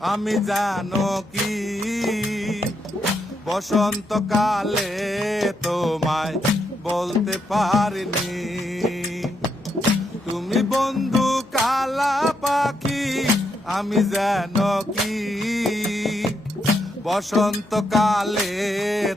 আমি জানো কি বসন্তকালে তোমায় বলতে পারিনি। তুমি বন্ধু কালা পাখি, আমি জানো কি বসন্তকালে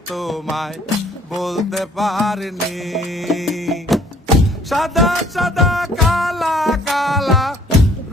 তোমায় বলতে পারিনি। সাদা সাদা কালা কালা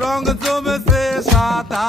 রং জমেছে সাদা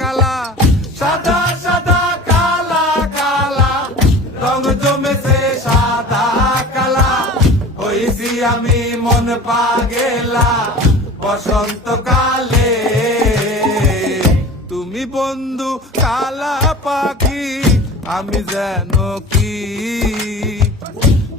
কালা, সাদা সাদা কালা কালা রং জমেছে সাদা কালা। হইছি আমি মন পাগেলা বসন্তকালে। তুমি বন্ধু কালা পাখি, আমি যেন কি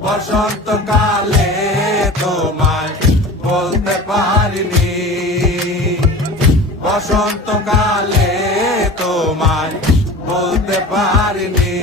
বসন্তকালে তোমায় বলতে পারিনি। বসন্তকালে তোমায় বলতে পারিনি।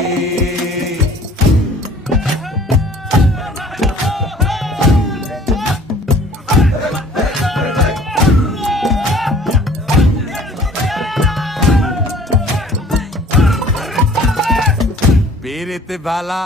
পিরিতে বালা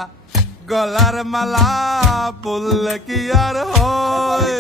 গলার মালা পড়লে কি আর হয়,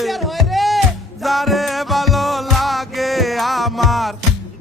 যারে ভালো লাগে আমার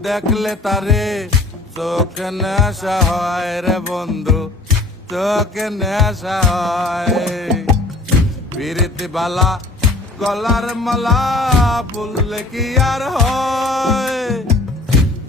দেখলে তারে চোখে নেশা হয় রে বন্ধু, চোখে নেশা হয়। পিরিতে বালা গলার মালা পড়লে কি আর হয়,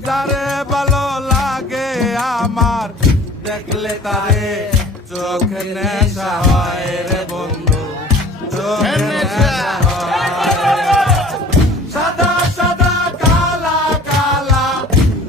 যারে ভালো লাগে আমার দেখলে তারে চোখে নেশা হয় রে বন্ধু, চোখে নেশা হয়। সাদা সাদা কালা কালা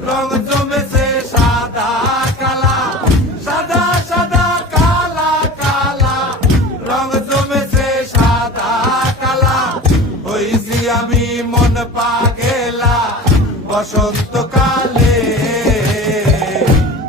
রং জমেছে সাদা কালা, সাদা সাদা কালা কালা রং জমেছে সাদা কালা। হইছি আমি মন পাগেলা বসন্তকালে।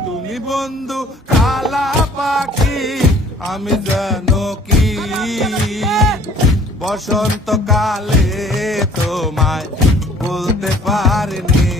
তুমি বন্ধু কালা পাখি, আমি জানো কি বসন্তকালে তোমায় বলতে পারিনি।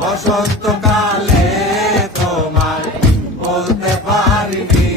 বসন্তকালে তোমায় বলতে পারিনি।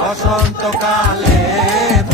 বসন্তকালে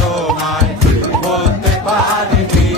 তোমায় বলতে পারিনি।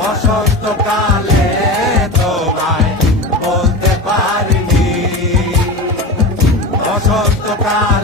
বসন্তকালে তোমায় বলতে পারিনি। বসন্তকাল